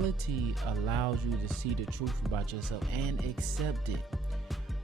humility allows you to see the truth about yourself and accept it.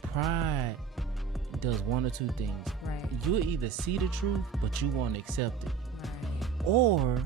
Pride does one or two things. Right. You'll either see the truth, but you won't accept it. Right. Or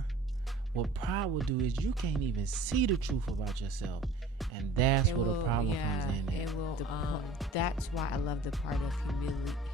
what pride will do is you can't even see the truth about yourself. And that's where the problem comes in at. It will. That's why I love the part of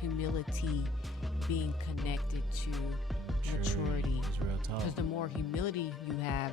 humility being connected to maturity. It's real talk. Because the more humility you have,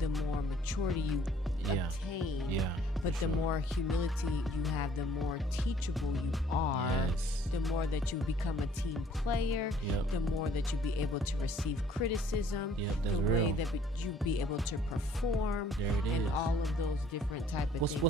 the more maturity you obtain. Yeah. But the more humility you have, the more teachable you are. Yes. The more that you become a team player. Yep. The more that you be able to receive criticism. Yep, that's the real. way that you be able to perform. There it and is. all of those different type of things.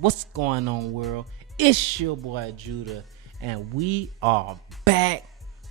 What's going on, world? It's your boy Judah, and we are back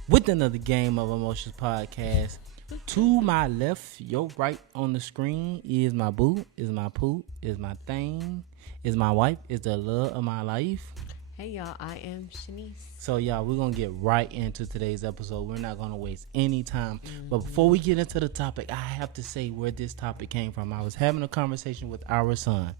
with another Game of Emotions podcast. To my left, your right on the screen is my boo, is my poo, is my thing, is my wife, is the love of my life. Hey y'all, I am Shanice. So y'all, we're gonna get right into today's episode. We're not gonna waste any time. But before we get into the topic, I have to say where this topic came from. I was having a conversation with our son,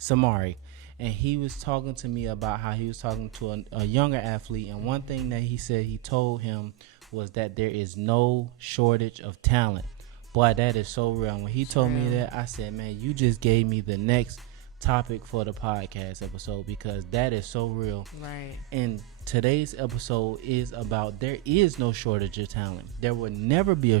Samari, and he was talking to me about how he was talking to a younger athlete, and one thing that he said he told him was that there is no shortage of talent. Boy, that is so real. When he told me that, I said, man, you just gave me the next topic for the podcast episode, because that is so real. Right. And today's episode is about there is no shortage of talent. There will never be a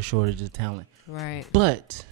shortage of talent. Right. But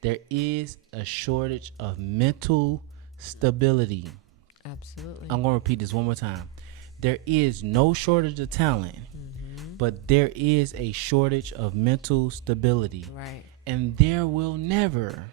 there is a shortage of mental stability. Absolutely. I'm going to repeat this one more time. There is no shortage of talent, but there is a shortage of mental stability. Right. And there will never,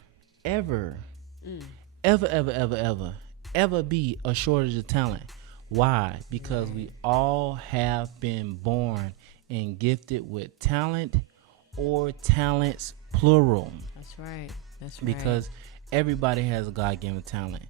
ever, ever be a shortage of talent. Why? Because we all have been born and gifted with talent, or talents plural. That's right. That's right. Because everybody has a God-given talent.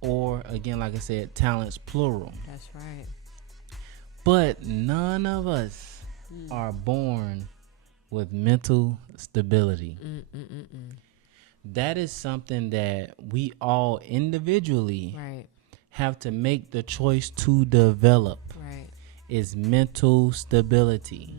Or, again, like I said, talents plural. That's right. But none of us are born with mental stability. That is something that we all individually have to make the choice to develop. Right. Is mental stability,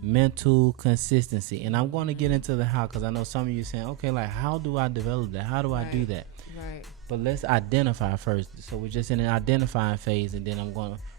mental consistency. And I'm going to get into the how, because I know some of you saying, okay, like, how do I develop that? How do I do that? Right. But let's identify first. So we're just in an identifying phase, and then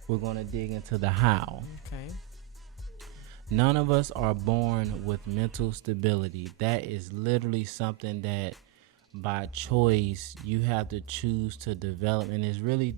we're going to dig into the how. Okay. None of us are born with mental stability. That is literally something that by choice you have to choose to develop, and it's really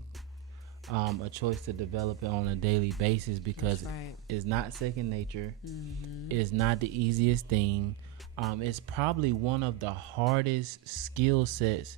a choice to develop it on a daily basis, because it's not second nature. It's not the easiest thing. It's probably one of the hardest skill sets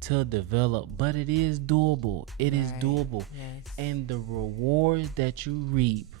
to develop, but it is doable. It is doable. Yes. And the rewards that you reap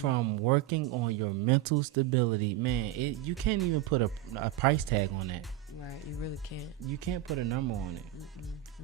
from working on your mental stability, man, you can't even put a price tag on that. Right. You really can't. You can't put a number on it.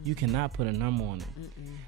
You cannot put a number on it.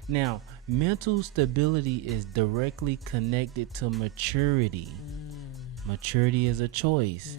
Now, mental stability is directly connected to maturity. Maturity is a choice.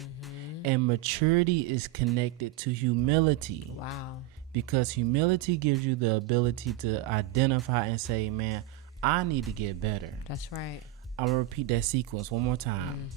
And maturity is connected to humility. Wow. Because humility gives you the ability to identify and say, man, I need to get better. That's right. I'm going to repeat that sequence one more time.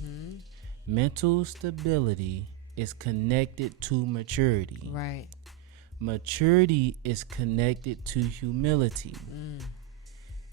Mental stability is connected to maturity. Right. Maturity is connected to humility.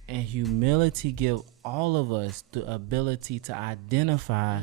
And humility gives all of us the ability to identify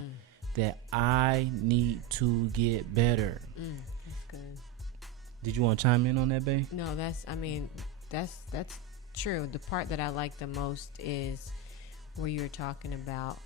that I need to get better. That's good. Did you want to chime in on that, babe? No, that's true. The part that I like the most is where you're talking about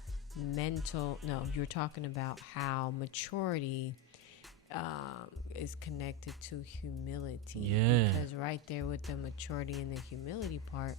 you're talking about how maturity is connected to humility. Yeah. Because right there with the maturity and the humility part,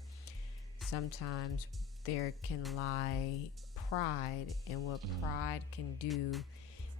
sometimes there can lie pride, and what pride can do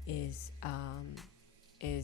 is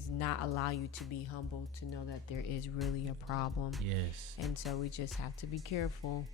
not allow you to be humble, to know that there is really a problem. Yes. And so we just have to be careful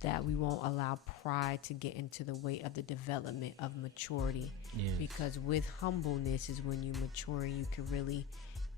that we won't allow pride to get into the way of the development of maturity. Yes. Because with humbleness is when you mature, and you can really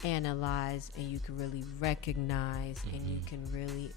analyze, and you can really recognize, and you can really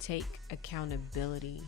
take accountability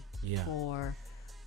for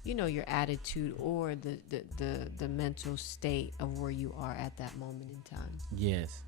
your attitude or the mental state of where you are at that moment in time. Yes.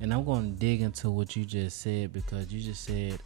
And I'm going to dig into what you just said, because you just said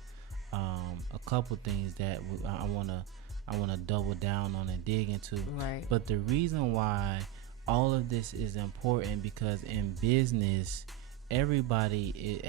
a couple things that I want to double down on and dig into. Right. But the reason why all of this is important, because in business, everybody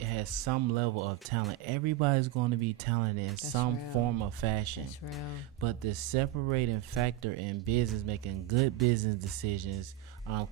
has some level of talent. Everybody's going to be talented in some form of fashion. That's real. But the separating factor in business, making good business decisions,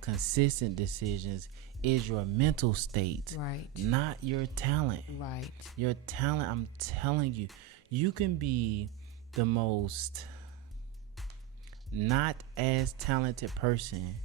consistent decisions, is your mental state, right? Not your talent, right? Your talent, I'm telling you, you can be the most not as talented person,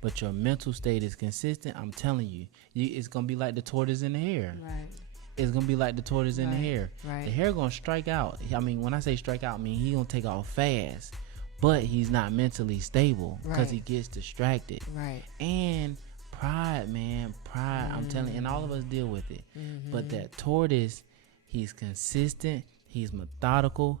but your mental state is consistent. I'm telling you, it's gonna be like the tortoise in the hare. Right. It's gonna be like the tortoise in the hare. Right. The hare gonna strike out. I mean, when I say strike out, I mean he gonna take off fast, but he's not mentally stable because he gets distracted. Right. And pride, man, pride. I'm telling you, and all of us deal with it. But that tortoise, he's consistent. He's methodical.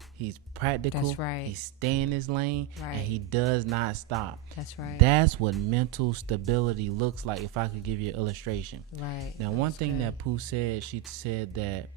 He's practical. That's right. He stay in his lane, right. And he does not stop. That's right. That's what mental stability looks like. If I could give you an illustration. Right. Now, one thing that Pooh said, she said that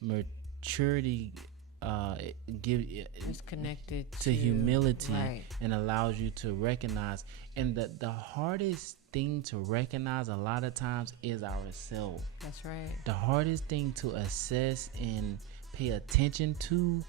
maturity is connected to humility, right. And allows you to recognize. And the hardest thing to recognize a lot of times is ourselves. That's right. The hardest thing to assess and pay attention to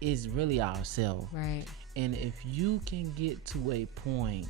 is really ourselves. Right. And if you can get to a point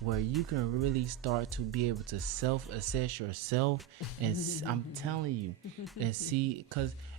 where you can really start to be able to self-assess yourself, and I'm telling you, and see,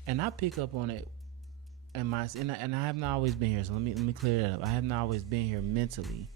and I pick up on it, and I have not always been here. So let me clear that up. I have not always been here mentally,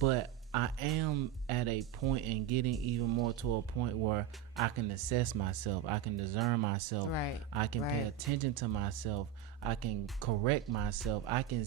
but I am at a point and getting even more to a point where I can assess myself. I can discern myself. Right. I can pay attention to myself. I can correct myself. I can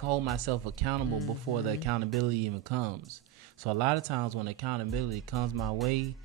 hold myself accountable before the accountability even comes. So a lot of times when accountability comes my way,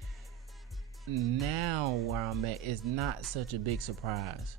now where I'm at is not such a big surprise.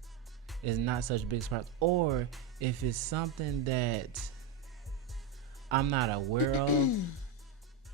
It's not such a big surprise. Or if it's something that I'm not aware of,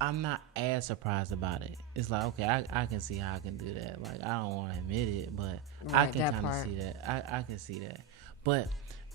I'm not as surprised about it. It's like, okay, I can see how I can do that. Like, I don't want to admit it, but I can kind of see that. I can see that. But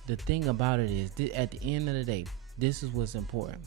the thing about it is, at the end of the day, this is what's important.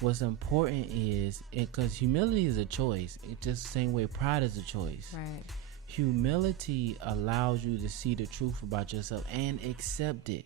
What's important is, because humility is a choice. It's just the same way pride is a choice. Right. Humility allows you to see the truth about yourself and accept it.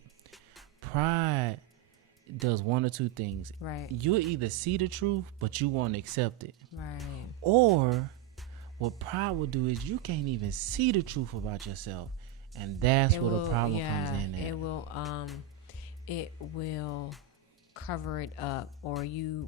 Pride does one or two things. Right. You'll either see the truth, but you won't accept it. Right. Or what pride will do is you can't even see the truth about yourself. And that's where the problem comes in at. It will cover it up, or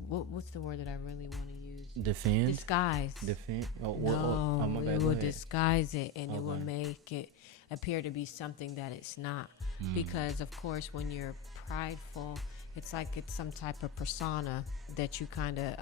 what's the word that I really want to use? Defend. Disguise. Defend. It will disguise it, and it will make it appear to be something that it's not. Because of course, when you're prideful, it's like it's some type of persona that you kind of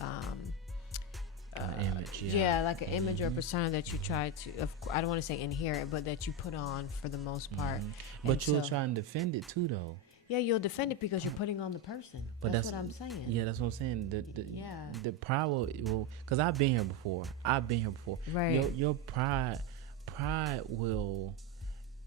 image, like an image or a persona that you try to, I don't want to say inherit, but that you put on for the most part. But you'll try and defend it too, though. Yeah, you'll defend it because you're putting on the person. But that's what I'm saying. Yeah, that's what I'm saying. The pride will, because I've been here before. Right. Your pride will,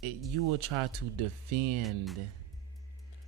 you will try to defend.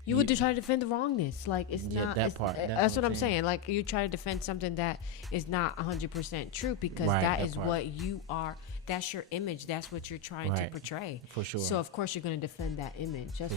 You would try to defend the wrongness. Like, it's not. That part. That's what I'm saying. Like, you try to defend something that is not 100% true, because that is what you are. That's your image. That's what you're trying to portray. For sure. So, of course, you're going to defend that image. That's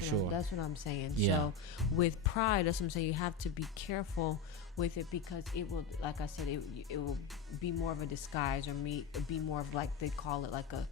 what I'm saying. Yeah. So, with pride, that's what I'm saying. You have to be careful with it, because it will, like I said, it will be more of a disguise, or be more of, like, they call it like a,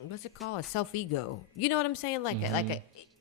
what's it called? A self-ego. You know what I'm saying? Like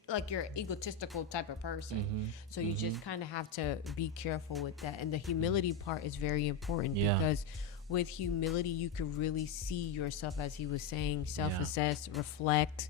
like you're an egotistical type of person. So you just kind of have to be careful with that. And the humility part is very important, because with humility, you can really see yourself, as he was saying, self-assess, reflect.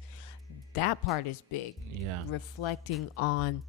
That part is big. Yeah. Reflecting on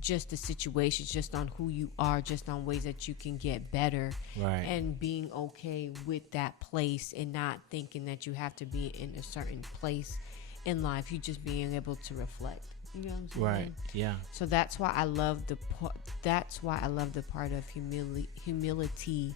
just the situations, just on who you are, just on ways that you can get better, Right. and being okay with that place and not thinking that you have to be in a certain place in life. You just being able to reflect. You know what I'm saying? Right. Yeah. So that's why I love the part of humility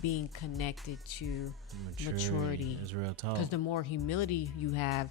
being connected to maturity. Is real talk. Because the more humility you have,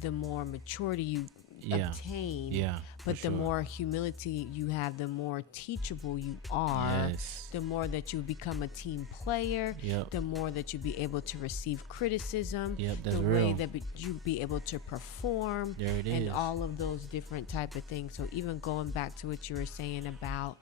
the more maturity you obtain. Yeah. But the more humility you have, the more teachable you are. Yes. The more that you become a team player. Yep. The more that you be able to receive criticism. Yep, that's the real. way that you be able to perform. There it and is. all of those different type of things. So even going back to what you were saying about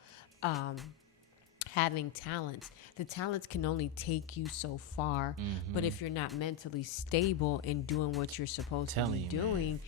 having talents, the talents can only take you so far. Mm-hmm. But if you're not mentally stable in doing what you're supposed to be doing,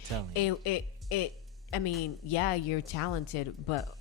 I mean, yeah, you're talented, but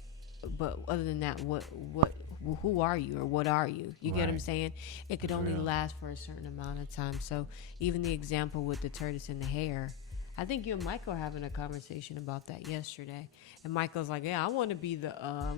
other than that, who are you, or what are you? You get what I'm saying? It could only last for a certain amount of time. So even the example with the tortoise and the hare, I think you and Michael were having a conversation about that yesterday. And Michael's like, yeah, I want to be the,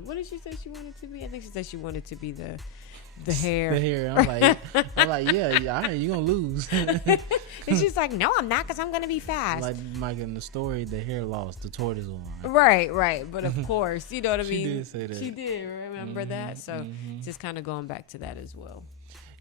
what did she say she wanted to be? I think she said she wanted to be the hare. The hair. I'm like, yeah, all right, you're going to lose. And she's like, no, I'm not, because I'm going to be fast. Like Mike in the story, the hare lost, the tortoise won. Right. But of course, you know what I mean? She did say that. She did, remember that? So just kind of going back to that as well.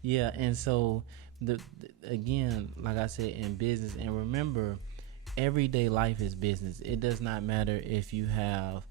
Yeah, and so, again, like I said, in business, and remember, everyday life is business. It does not matter if you have,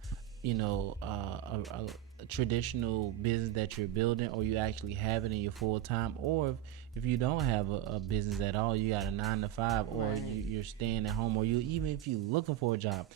a traditional business that you're building, or you actually have it in your full time, or if you don't have a business at all, you got a 9 to 5, or you're staying at home, or even if you're looking for a job.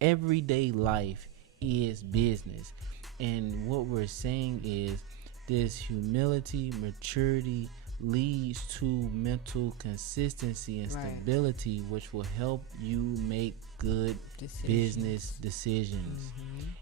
Everyday life is business, and what we're saying is this: humility, maturity leads to mental consistency and stability, which will help you make good business decisions.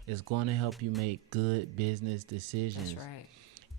It's going to help you make good business decisions. That's right.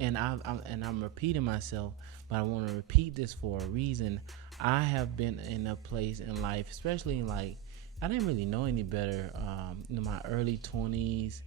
And I'm repeating myself, but I want to repeat this for a reason. I have been in a place in life, especially I didn't really know any better. My early 20s,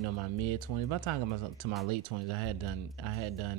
my mid 20s. By the time I got to my late 20s, I had done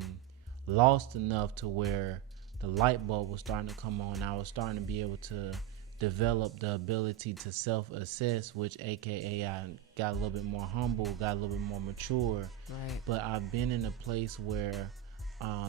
lost enough to where the light bulb was starting to come on. I was starting to be able to develop the ability to self-assess, which aka I got a little bit more humble, got a little bit more mature. Right. But I've been in a place where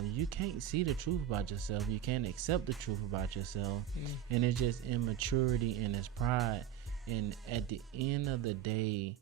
you can't see the truth about yourself. You can't accept the truth about yourself. And it's just immaturity and it's pride. And at the end of the day,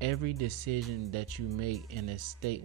every decision that you make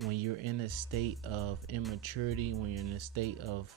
when you're in a state of immaturity, when you're in a state of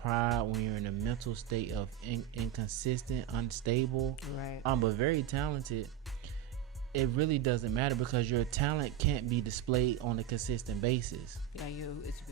pride, when you're in a mental state of inconsistent, unstable, but very talented, it really doesn't matter, because your talent can't be displayed on a consistent basis. Yeah,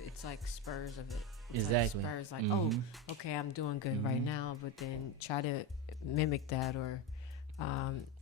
it's like spurs of it. Exactly. Like spurs, oh, okay, I'm doing good right now, but then try to mimic that, or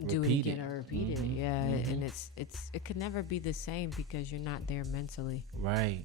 do it again or repeat it. Yeah, and it could never be the same because you're not there mentally. Right.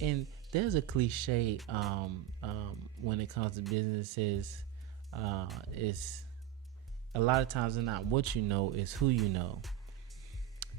And there's a cliche when it comes to businesses. It's a lot of times it's not what you know, it's who you know.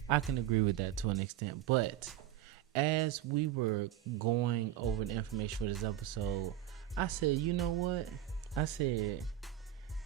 I can agree with that to an extent, but as we were going over the information for this episode, I said, you know what? I said,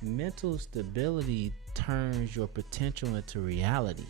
mental stability turns your potential into reality.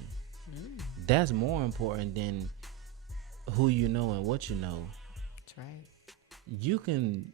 That's more important than who you know and what you know. That's right. You can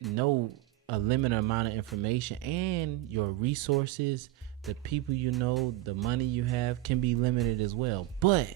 know a limited amount of information, and your resources, the people you know, the money you have can be limited as well. But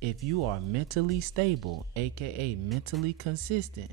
if you are mentally stable, aka mentally consistent,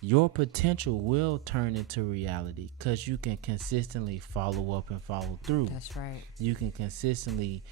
your potential will turn into reality, because you can consistently follow up and follow through. That's right. You can consistently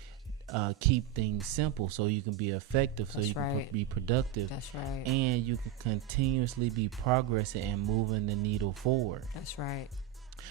keep things simple, so you can be effective, so you can be productive. That's right. And you can continuously be progressing and moving the needle forward. That's right.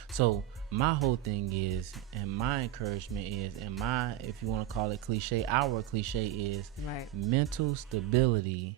So my whole thing is, and my encouragement is, and my, if you want to call it cliche, our cliche is, mental stability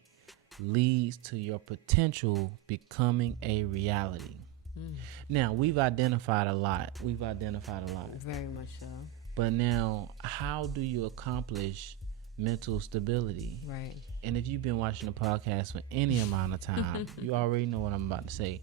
leads to your potential becoming a reality. Now, we've identified a lot. Very much so. But now, how do you accomplish mental stability? Right. And if you've been watching the podcast for any amount of time, you already know what I'm about to say.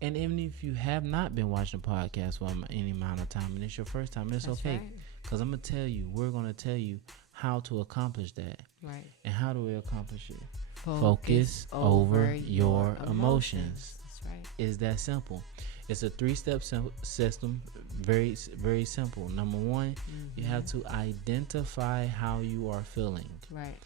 And even if you have not been watching the podcast for any amount of time and it's your first time, it's That's okay. right. Because I'm going to tell you, we're going to tell you how to accomplish that. Right. And how do we accomplish it? Focus over your emotions. That's right. It's that simple. It's a 3-step system. Very, very simple. Number one, you have to identify how you are feeling. Right.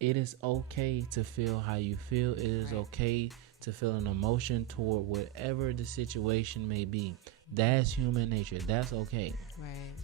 It is okay to feel how you feel. It is okay to feel an emotion toward whatever the situation may be. That's human nature. That's okay. Right.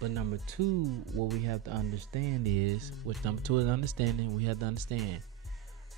But number two, what we have to understand is, which number two is understanding, we have to understand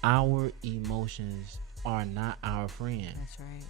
our emotions are not our friend. That's right.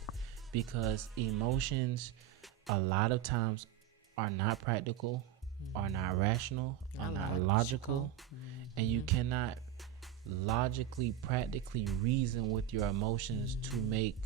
Because emotions a lot of times are not practical, are not rational, are not logical, and you cannot logically, practically reason with your emotions to make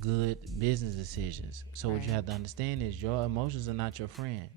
good business decisions. So what you have to understand is your emotions are not your friend.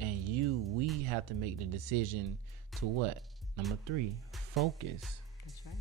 And we have to make the decision to what? Number 3, focus. That's right.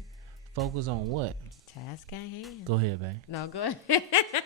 Focus on what? Task at hand. Go ahead, babe. No, go ahead.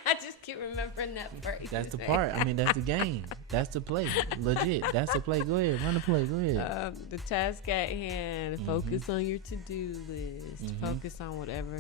I just keep remembering that phrase. That's the part. I mean, that's the game. That's the play. Legit. That's the play. Go ahead. Run the play. Go ahead. The task at hand. Focus on your to-do list. Focus on whatever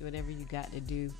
you got to do.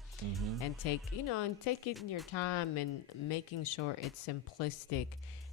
And take it in your time and making sure it's simplistic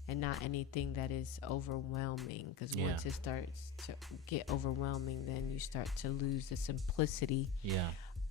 and not anything that is overwhelming. Because once it starts to get overwhelming, then you start to lose the simplicity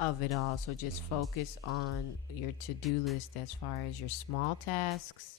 of it all. So just focus on your to-do list as far as your small tasks,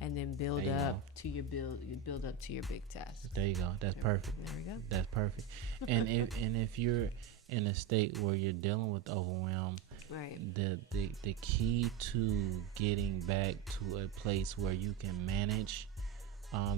and then build up to your big task. There you go. That's perfect. There we go. That's perfect. And if you're in a state where you're dealing with overwhelm, right, the key to getting back to a place where you can manage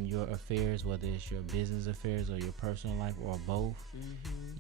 your affairs, whether it's your business affairs or your personal life or both,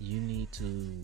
you need to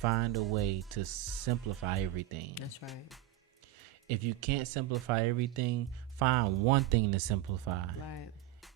find a way to simplify everything. That's right. If you can't simplify everything, find one thing to simplify. Right.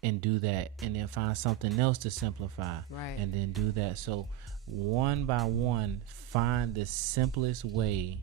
And do that, and then find something else to simplify. Right. And then do that. So one by one, find the simplest way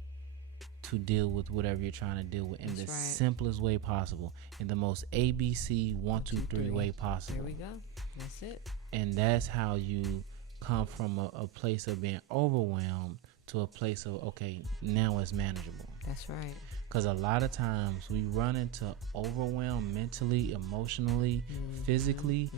to deal with whatever you're trying to deal with in the simplest way possible, in the most ABC 1, 2, 3 way possible. There we go. That's it. And that's how you come from a place of being overwhelmed to a place of, okay, now it's manageable. That's right. Because a lot of times we run into overwhelm mentally, emotionally, physically,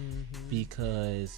because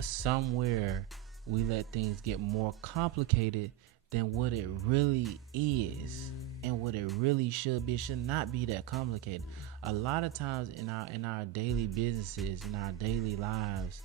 somewhere we let things get more complicated than what it really is, and what it really should be. It should not be that complicated. A lot of times in our daily businesses, in our daily lives,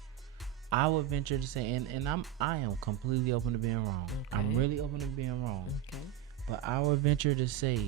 I would venture to say, and I am completely open to being wrong. Okay. I'm really open to being wrong. Okay. But I would venture to say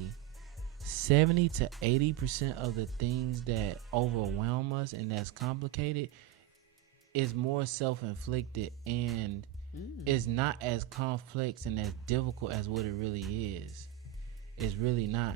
70 to 80% of the things that overwhelm us and that's complicated is more self-inflicted and is not as complex and as difficult as what it really is. It's really not.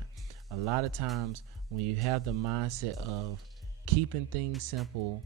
A lot of times when you have the mindset of keeping things simple,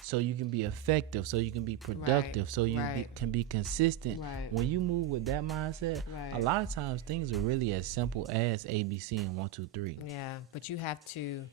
so you can be effective, so you can be productive, so you can be consistent. Right. When you move with that mindset, a lot of times things are really as simple as ABC and 1, 2, 3. Yeah, but you have to,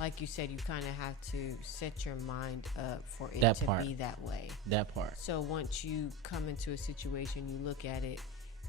like you said, you kind of have to set your mind up for it to be that way. That part. So once you come into a situation, you look at it,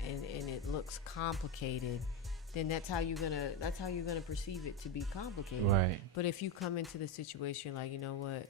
and it looks complicated, then that's how you're gonna perceive it to be complicated. Right. But if you come into the situation like, you know what,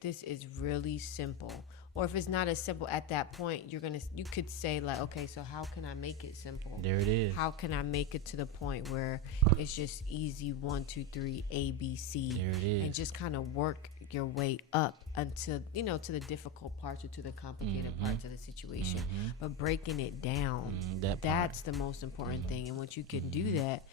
this is really simple. Or if it's not as simple at that point, you could say like, okay, so how can I make it simple? There it is. How can I make it to the point where it's just easy 1, 2, 3 ABC? There it is. And just kind of work your way up until, to the difficult parts or to the complicated parts of the situation. But breaking it down, that's the most important thing. And once you can do that,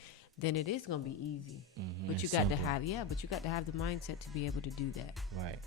then it is going to be easy. But you got to have the mindset to be able to do that. Right.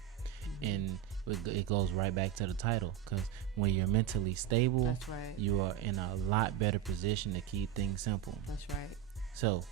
And it goes right back to the title, because when you're mentally stable, that's right, you are in a lot better position to keep things simple. That's right. So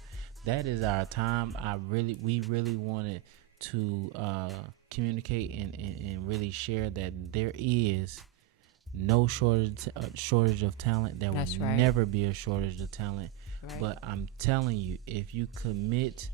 that is our time. We really wanted to communicate and really share that there is no shortage of talent. There will That's right. never be a shortage of talent. Right. But I'm telling you, if you commit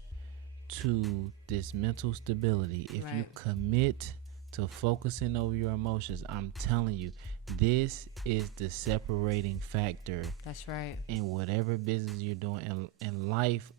to this mental stability, if you Right. commit to focusing over your emotions, I'm telling you, this is the separating factor That's right. in whatever business you're doing in life,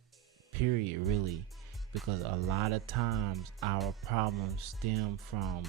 period, really. Because a lot of times our problems stem from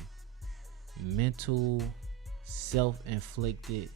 mental, self-inflicted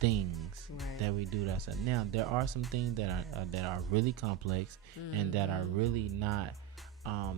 things Right. that we do to ourselves. Now, there are some things that are really complex and that are really not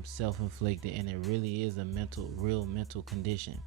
self-inflicted, and it really is a real mental condition.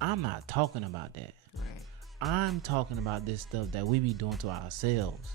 I'm not talking about that. Right. I'm talking about this stuff that we be doing to ourselves.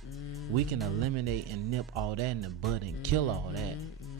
We can eliminate and nip all that in the bud and kill all that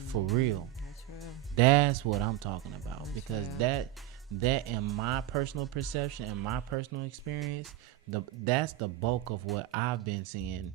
for real. That's real. That's what I'm talking about. That's Because real. that in my personal perception and my personal experience, that's the bulk of what I've been seeing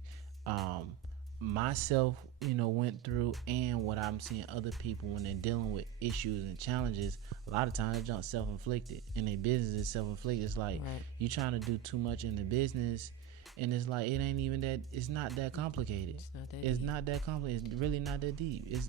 myself, went through, and what I'm seeing other people when they're dealing with issues and challenges. A lot of times, it's self-inflicted, and their business is self-inflicted. It's like Right. you trying to do too much in the business, and it's like it ain't even that. It's not that complicated. It's not that deep. Not that complicated. It's really not that deep. It's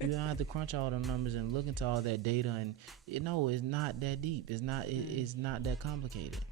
you don't have to crunch all the numbers and look into all that data, and it's not that deep. It's not that complicated.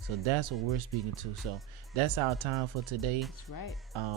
So that's what we're speaking to. So that's our time for today. That's right.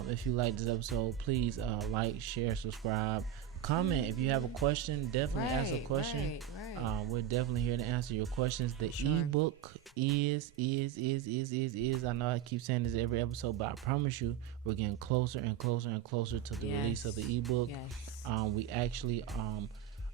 If you like this episode, please like, share, subscribe, comment. If you have a question, definitely ask a question. Right. We're definitely here to answer your questions. The Sure. ebook is. I know I keep saying this every episode, but I promise you, we're getting closer and closer and closer to the release of the ebook. Yes. We actually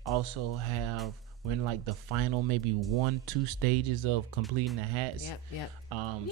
also have. We're in like the final maybe 1-2 stages of completing the hats. Yep.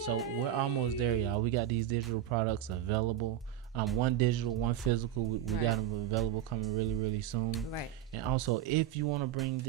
So we're almost there, y'all. We got these digital products available. One digital, one physical. We Right. got them available coming really, really soon. Right. And also, if you want to bring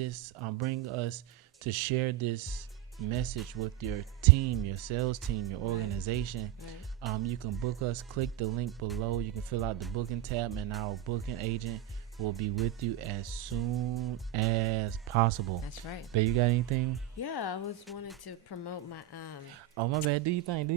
us to share this message with your team, your sales team, your organization, Right. you can book us. Click the link below. You can fill out the booking tab, and our booking agent will be with you as soon as possible. That's right. Babe, you got anything? Yeah, I was wanting to promote my Oh, my bad. Do you think?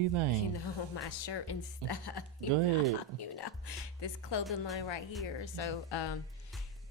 my shirt and stuff. Go ahead. This clothing line right here. So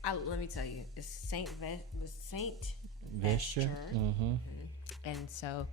let me tell you, it's Saint Vesture. Vesture. And so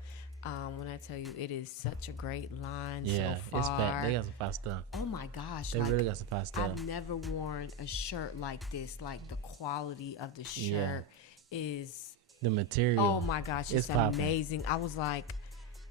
when I tell you, it is such a great line Yeah, so far. it's fat. They got some fast stuff. Oh my gosh. They really got some fast stuff. I've never worn a shirt like this. Like the quality of the shirt is The material. oh my gosh, it's popping. amazing. I was like,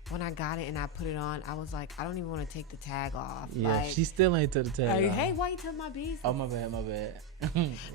when I got it and I put it on, I was like, I don't even want to take the tag off. Yeah, like, she still ain't took the tag off. hey, why you tell my business? Oh, my bad.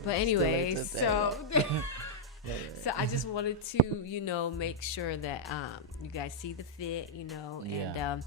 But anyway, Still ain't took the tag so off. so I just wanted to, make sure that you guys see the fit, and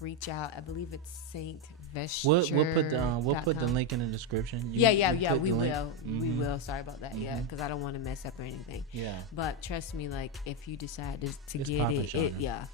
reach out. I believe it's Saint Vesture. We'll put the link in the description. We click the link. will. We Mhm. will. Sorry about that. Yeah, because I don't want to mess up or anything. Yeah. But trust me, like if you decide to It's get popping, it, Shauna. yeah.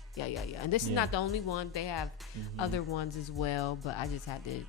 And this is Yeah. not the only one. They have Mhm. other ones as well. But I just had to,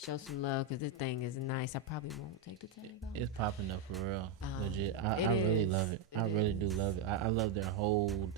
show some love because this thing is nice. I probably won't take the tag off. It's popping up for real. Legit. it I really is. love it. It I really is. do love it. I love their whole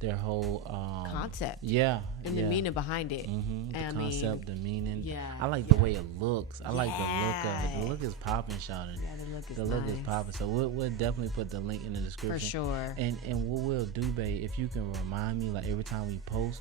Concept. Yeah. And the meaning behind it. The I concept, mean, the meaning. yeah, I like yeah. the way it looks. I like the look of it. The look is popping, Shauna. Yeah, the look is The look nice. is popping. So we'll definitely put the link in the description. For sure. And what we'll do, babe, if you can remind me, like every time we post,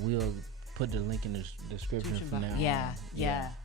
we'll put the link in the description from now on. Yeah.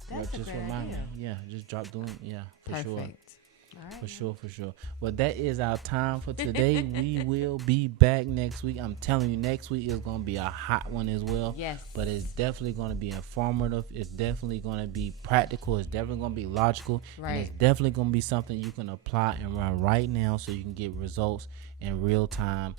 Well, That's a just great remind idea. me. Yeah, just drop the link. Yeah, for sure. Perfect. All right. For sure. Well, that is our time for today. We will be back next week. I'm telling you, next week is going to be a hot one as well. Yes. But it's definitely going to be informative. It's definitely going to be practical. It's definitely going to be logical. Right. And it's definitely going to be something you can apply and run right now so you can get results in real time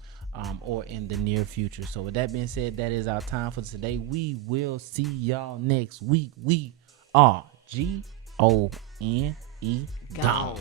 or in the near future. So with that being said, that is our time for today. We will see y'all next week. We are GONE gone.